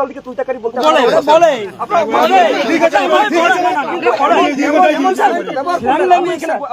হাসপাতাল থেকে তুইতাকারি বলতে বলে ঠিক আছে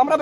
আমরা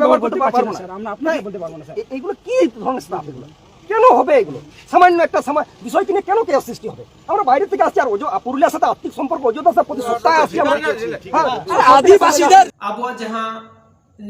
ব্যবহার করতে পারবো না স্যার, আমরা আপনাকে বলতে পারবো না স্যার। এইগুলো কি ধরনের স্টাফ এগুলো? কেন হবে এগুলো? সামান্য একটা বিষয়কে নিয়ে কেন কেউ সৃষ্টি হবে? আমরা বাইরে থেকে আসছি, আর পুরুলিয়ার সাথে আর্থিক সম্পর্ক অযোধ্যা স্যার প্রতি সপ্তাহে আসছি আমরা। आदिवासी आबो जहाँ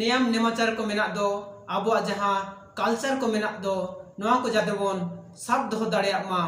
नियम नेमाचार को मेना दो आबो जहाँ कल्चर को मेना दो नोआ को जाते बोन सब दोह दाड़े मा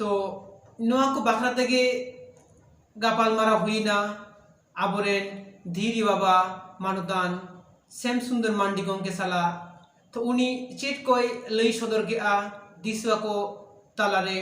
तो नोआ को बाखरा तेगे गापाल मारा हुईना आबोरेन धीरी बाबा मानुदान सेम सुंदर मांडी गोंके साला तो उनी चेट कोई लई सदर के आ दिसवा को तालारे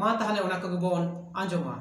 मा ताहले ओना को बोन आंजोमा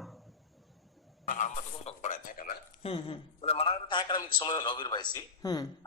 মানে মানা থাকে মিদ সময় নবীর বাইসি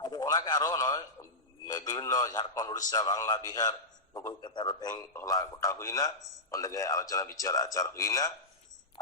আর ওনাকে আরো নয় বিভিন্ন ঝাড়খণ্ড উড়িষ্যা বাংলা বিহার কলকাতা রটেং হলা গোটা হইনা অন্ডে আলোচনা বিচার আচার হইনা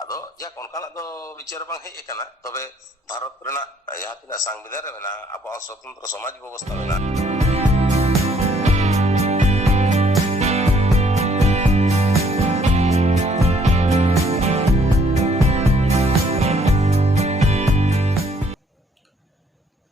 আদো যা কোনখানা তো বিচার বাং হেই একানা তবে ভারত রেনা ইহা তিনা সংবিধান রেনা আবো স্বতন্ত্র সমাজ ব্যবস্থা রেনা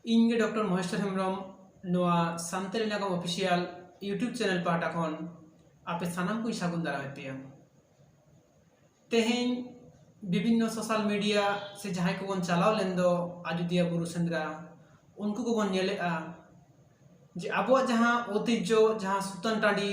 इंगे डॉक्टर महेश्वर हेम्ब्रम नोआ सान्ताली नागाम ऑफिशियल यूट्यूब चैनल पाटा खन आपे सानाम को सागुन दारा पेया तेहें विभिन्न सोशल मीडिया से जहां को बन चलाव लेंदो आजुदिया बुरु सेंद्रा उनको को बन नेलेआ जे आबो जहां ओतिजो जहां सुतन टाडी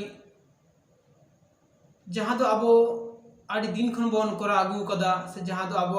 जहां दो आबो आदि दिन खन बन करा आगु कदा से जहां दो आबो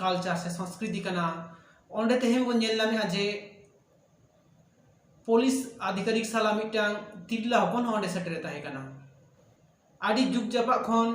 कल्चर से संस्कृति कना ओंडे तेहें बन नेलामे जे पुलिस आधिकारिक साला मिटांग तिरला हपन ओंडे सेटरे ताहे कना आदि जुग जापा खन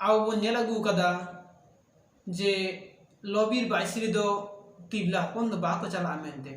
आबो बन नेल आगु कदा जे लबिर बाइसरी दो तिरला हपन दो बाको चला मेनते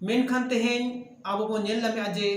मेनखान तेहें आबो बन नेलामे जे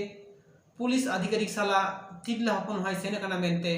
पुलिस आधिकारिक साला तिरला हपन हाय सेने कना मेनते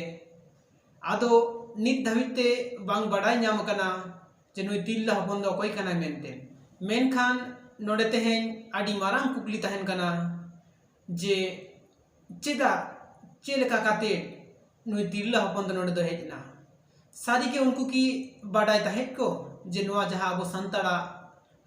आदो नित धाबिते बांग बाडाय ᱧᱟᱢ कना जे नुई तिरला हपन दो कोई कना मेनते मेनखान नोडे तेहें आदि मारांग कुकली तहन कना जे चेदा चेलेका काते नुई तिरला हपन दो नोडे दो हेजना सारी के उनको की बाडाय तहेत को जे नोआ जहां अबो संताड़ा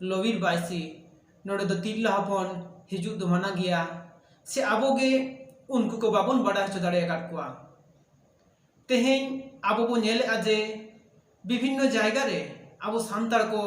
लबिर बाइसी नोडे दो तिरला हपन हिजु दो माना गया से आबो गे उनको को बाबन बाडा हचो दाड़े काट कोआ तेहें आबो बो नेले आजे विभिन्न जायगा रे आबो सान्ताड़ को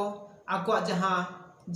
आको जहां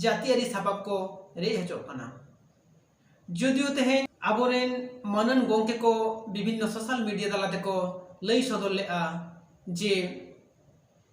जातियारी सापाब को रे हचो कना जदियो तेहें आबोरेन मनन गोंके को विभिन्न सोशल मीडिया दालाते को लई सदर लेआ जे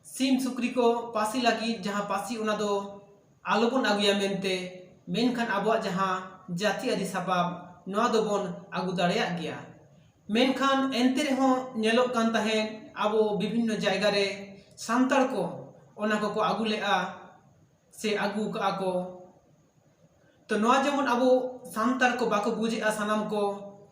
सिम सुक्री को पासी लगी जहां पासी उना दो आलोबन आगुया मेनते मेनखान आबो जहां जातियारी सापाब नोआ दो बन आगु दाड़ेया गया मेनखान एंते रेहो नेलोक कान ताहें आबो विभिन्न जायगा रे सान्ताड़ को ओना को आगु लेआ से आगु का को तो नोआ जेमन आबो सान्ताड़ को बाको बुझेआ सानाम को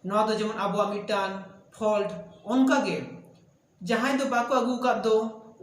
नोआ दो जेमन आबो मिटान फॉल्ट उनका गे जहां दो बाको आगु का दो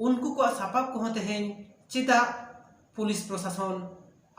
उनको को सापाब को तेहें चिता पुलिस प्रशासन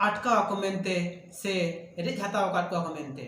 अटका को मेनते से रेज हताव का को मेनते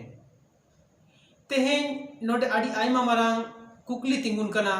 तेहें नोडे आदि आयमा मारांग कुकली तिंगुन कना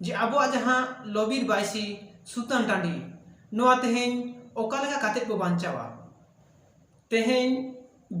जे आबो जहां लबिर बाइसी सुतन टांडी नोआ तेहें ओकालेका काते को बांचावा तेहें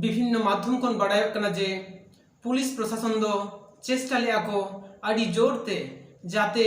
विभिन्न माध्यम कोन बाडाय कना जे पुलिस प्रशासन दो चेष्टा लेआ को आदि जोरते जाते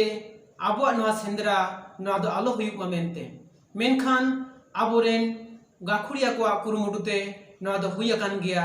आबो नोआ सेंद्रा नोआ दो आलो हुयुमा मेनते मेनखान आबोरेन गाखुड़िया को कुरुमुटुते नोआ दो हुया कान गया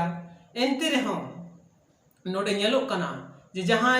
एंते रेहों नोडे नेलोक कना जे जहां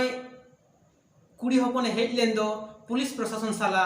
कुड़ी हपने हेज लेन दो पुलिस प्रशासन साला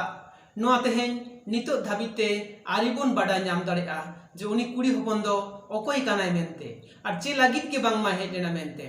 नोआ तेहें नितो धाबिते आरिबन बाडा ᱧᱟᱢ दाड़ेआ जे उनी कुड़ी हपन दो ओकोय कानाय मेनते आर चे लागित के बांगमा हेज लेना मेनते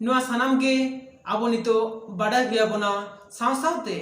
नोआ सानाम गे आबो नितो बाडा हुया बना साव सावते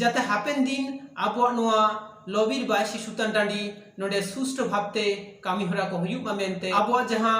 जाते हापेन दिन आबो नोआ लबिर बाइसी सुतन टांडी नोडे सुष्ट भाबते कामी हरा को हुयुमा मेनते आबो जहां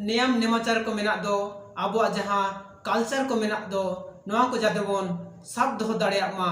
नियम नेमाचार को मेना दो आबो जहां कल्चर को मेना दो नोआ को जाते बोन सब दोह दाड़े मा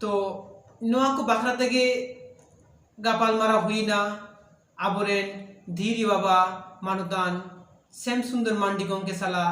तो नोआ को बाखरा तेगे गापाल मारा हुईना आबोरेन धीरी बाबा मानुदान सेम सुंदर मांडी गोंके साला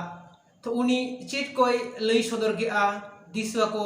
तो उनी चेट कोई लई सदर के आ दिसुआ को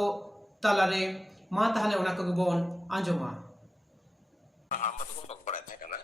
तालारे मा ताहले ओना को बन आंजमा আমরা তো কোনো পড়ায় থাকে না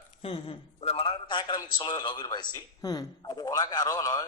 বলে মানার থাকে না সময় লবির বাইসি আর ওনাকে আরো নয়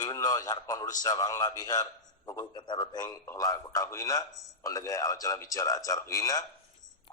বিভিন্ন ঝাড়খণ্ড উড়িষ্যা বাংলা বিহার কলকাতার টেং হলা গোটা হই না অনেকে আলোচনা বিচার আচার হই না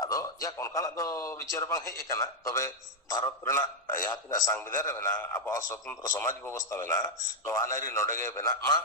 আদো যা কোনখানা তো বিচার বাং হেই এখানা তবে ভারত রেনা ইয়াতিনা সংবিধান রে না আবো স্বতন্ত্র সমাজ ব্যবস্থা মেনা নোয়া নারী নডেগে বেনা মা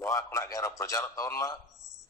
নোয়া খনা গে আরো প্রচার তখন মা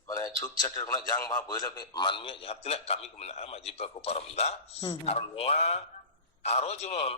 মানে ছুট ছাটের কোনো জাং ভাব হইলে মানমিয়া যাহা তিনা কামি কো মেনা মাঝি পা কো পারমদা আর নোয়া আরো যেমন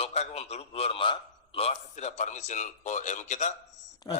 লোকাকে বন দুড়ুব দুয়ার মা নোয়া খাতিরা পারমিশন ও এম কেদা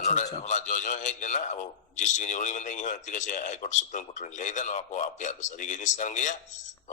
নোডে হলা জজ হেই লেনা আবো ডিস্ট্রিক্ট জুরি মেন্দে ই ঠিক আছে হাইকোর্ট সুপ্রিম কোর্ট রে লেদা নোয়া কো আপিয়া দো সারি জিনিস কান গিয়া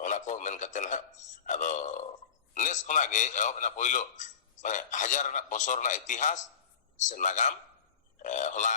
ওনা কো মেন কাতে না আদো নেস খনা গে না পয়লো মানে হাজার না বছর না ইতিহাস সে নাগাম হলা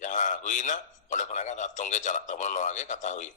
जहाँ हुई ना ओंडे खना का तंगे चला तबन नो आगे कथा हुई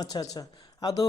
अच्छा अच्छा आदो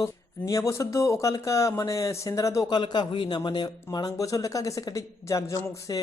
निया बছর दो ओकालका माने सेंद्रा दो ओकालका हुई ना माने मांग बছর लेका गेसे कटी जाग जमक से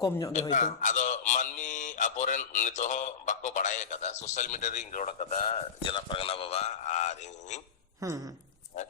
कम ᱧᱚᱜ गे होइतो आदो मानमी अपोरेन नितो हो बाको बड़ाय कदा सोशल मीडिया रिंग रोड कदा जिला परगना बाबा आर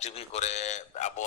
टीवी करे अबो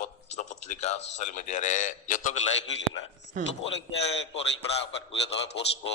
पत्र पत्रिका सोशल मीडिया रे जतो के लाइव हुई ना तो बोले क्या करे बड़ा पर कोई तो फोर्स को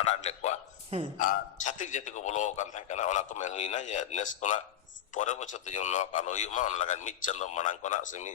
आडा लेकवा छातिक जाति को बोलो कान था kana ona ko me huina je nes kona pore bochor te jon no kalo yu ma on lagan mi chando manang kona semi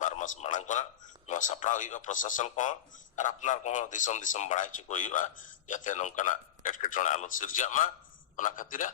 barmas manang kona no sapra huiba प्रशासन को और अपना को दिसम दिसम बढ़ाई चुको हुआ जाते नौकना एटकेटोना आलो सिरजा मा ओना खातिरा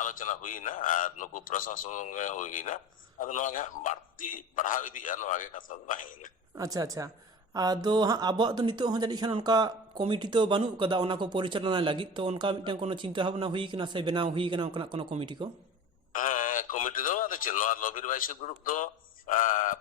आलोचना हुई ना और नुकु प्रशासन हुई ना अद नो आगे बढ़ती बढ़ाव इदी नो आगे कथा बाहिना अच्छा अच्छा आदो हाँ अब तो नितो हो जानी खान उनका कमिटी तो बानु कदा ओना को परिचालना लगी तो उनका मिटन कोनो चिंता भावना हुई कि ना से बनाव हुई कि ना कोनो कमिटी को कमिटी दो आदो चिन्नो लबिर बाइस ग्रुप दो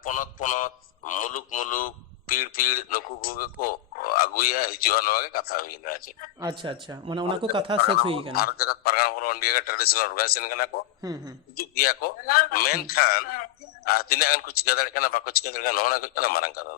पनत पनत मुलुक मुलुक पीड़ पीड़ नुकु को अगुया हिजुआ नो आगे कथा हुई ना चे अच्छा अच्छा माने ओना को कथा सेट हुई कि ना हर जगह परगना होलो इंडिया का ट्रेडिशनल ऑर्गेनाइजेशन कना को हिजु दिया को मेन खान तिना अन कुछ चिका दाड़े कना बाको चिका दाड़े नोना को कना मारंग कदा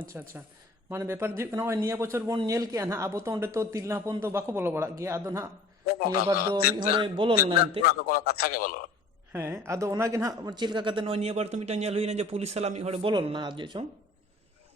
अच्छा अच्छा माने व्यापार जी कना निया बছর बोन नेल के ना अब तो ओंडे तो तिल्ला हपन तो बाको बोलो बड़ा गया आदो ना निया बार दो हरे बोलो ना एंते कोनो कथा के बनो हैं आदो ओना के ना चिलका कते नो निया बार तो मिटा नेल हुई ना जे पुलिस सलामी हरे बोलो ना आज जे छो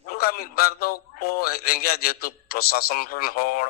उनका मिट बार दो को रेंगिया जेतु प्रशासन रन होड़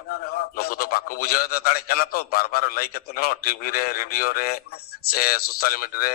नुकु तो बाको बुझा दाड़े कना तो बार-बार लाई केते न टीवी रे रेडियो रे से सोशल मीडिया रे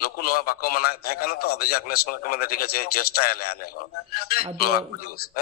नुकु नवा बाको मना थाय कना तो आदो जाकनेस को में ठीक আছে চেষ্টা এলে আলে आदो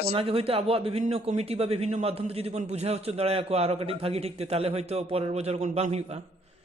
ओना के হয়তো আবো বিভিন্ন কমিটি বা বিভিন্ন মাধ্যম তো যদি কোন বুঝা হচ্ছে দাঁড়ায় কো আরো কাটি ভাগি ঠিকতে তাহলে হয়তো পরের বছর কোন বাং হইবা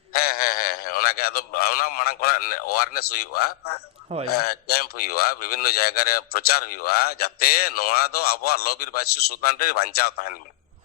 হ্যাঁ হ্যাঁ হ্যাঁ ওনাকে আদো ওনা মানাং কোনা অ্যাওয়ারনেস হইবা হয় ক্যাম্প হইবা বিভিন্ন জায়গায় প্রচার হইবা যাতে নোয়া দো আবো লবির বাসি সুতান রে বাঁচাও তাহেন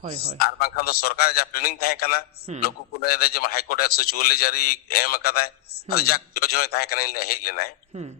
হয় হয় আর বাংখান তো সরকার যা প্ল্যানিং থাকে কানা লোকু কোনে দে যে হাইকোর্ট 144 জারি এম কাদায় আর যাক জজ হয় থাকে কানা লে হেলে নাই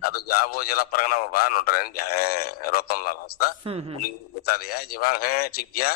আর যাবো জেলা परगना बाबा नोटरेन जहां रतनलाल हंसदा उनी बता दिया जे बांग है ठीक गया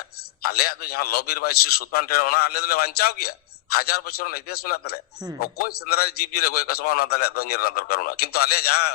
आले तो जहां लॉबिर बाइसी सुतान रे ओना आले दले बांचाव गया हजार बछर ना इतिहास में तले ओ कोई संदरा जीव रे कोई कसमा ना तले दोनिर ना दरकार ना किंतु आले जहां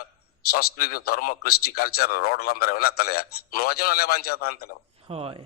संस्कृति धर्म कृष्टि कल्चर रोड लंदरे ना तले नोआ जन आले बांचाव थान तले হয়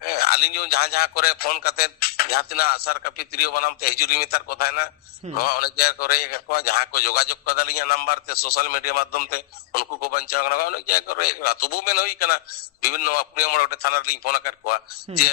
आलिन जो जहां जहां करे फोन करते जहां तिना आसार कापी त्रियो बनामते हिजुरी मितार को थाना नो अनेक जगह करे को जहां को जोगाजोग कदलिया नंबर ते सोशल मीडिया माध्यम ते उनको को बंचाव ना अनेक जगह करे रातबु में नई कना विभिन्न अपने मोटे थाना लिंक फोन कर को जे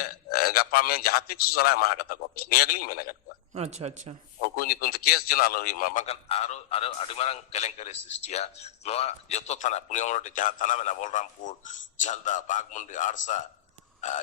गप्पा में जहां तक सुसला मा कथा को नियगली में ना कर को अच्छा अच्छा उनको नि तुम केस जनालो हुई मा बंकन आरो आरो अडिमारंग केलेंकरी सृष्टिया नो जतो थाना पुणे मोटे जहां थाना में ना बलरामपुर झलदा बागमुंडी आरसा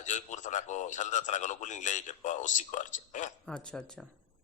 जयपुर थाना को झलदा थाना को नकुलिंग ले के को ओसी को आरचे अच्छा अच्छा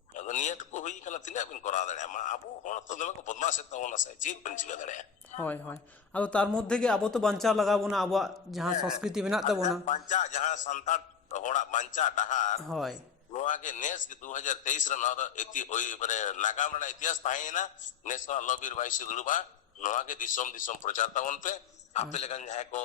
अदो नियत को हुई कना तिना बिन करा दड़े मा अबो होन तो देवे को बदमाश तो होना से जीव बिन चिका दड़े হয় হয় আর তার মধ্যে কি আবো তো বাঞ্চা লাগাবো না আবো जहां संस्कृति मेना तबो ना बांचा जहां संतान होड़ा बांचा डहार হয় नोआ के नेस के 2023 रे नद एति ओई माने नागाम रे इतिहास पाएना नेशनल लॉबिर वाइस दुरुबा नोआ के दिसम दिसम प्रचार तावन पे आपे लेकन जहां को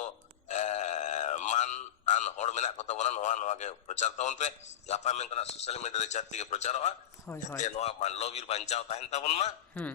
मान आन होड़ मेना को तबना नोआ नोआ के प्रचार तावन पे यापा में कना सोशल मीडिया रे चाती के प्रचार हुआ হয় হয় ते नोआ मान लॉबिर बांचाव ताहन तावन मा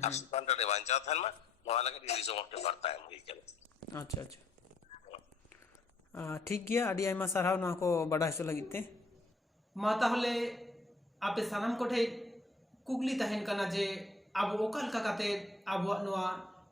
और सुतान रे बांचाव थान मा नोआ लगे दिसम मोटे बढ़ता है मुई के अच्छा अच्छा ठीक गया आडी आयमा साराव ना को बड़ा हिस्सा लगिते मा ताहले आपे सानाम कोठे कुगली तहन कना जे अब ओकल काते अब नोआ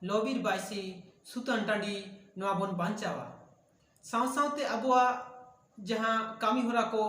लॉबीर बाइसी सुतन टांडी नोआ बन बांचावा साव सावते अबुआ जहां कामी होरा को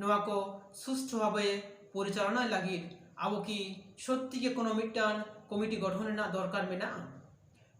नोआ को सुष्ठु भावे परिचालना लगी अब की सत्य के कोनो मिटान कमिटी गठन ना दरकार मेना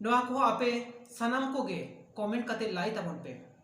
नोआ को आपे सानाम को गे कमेंट काते लाई ताबन पे।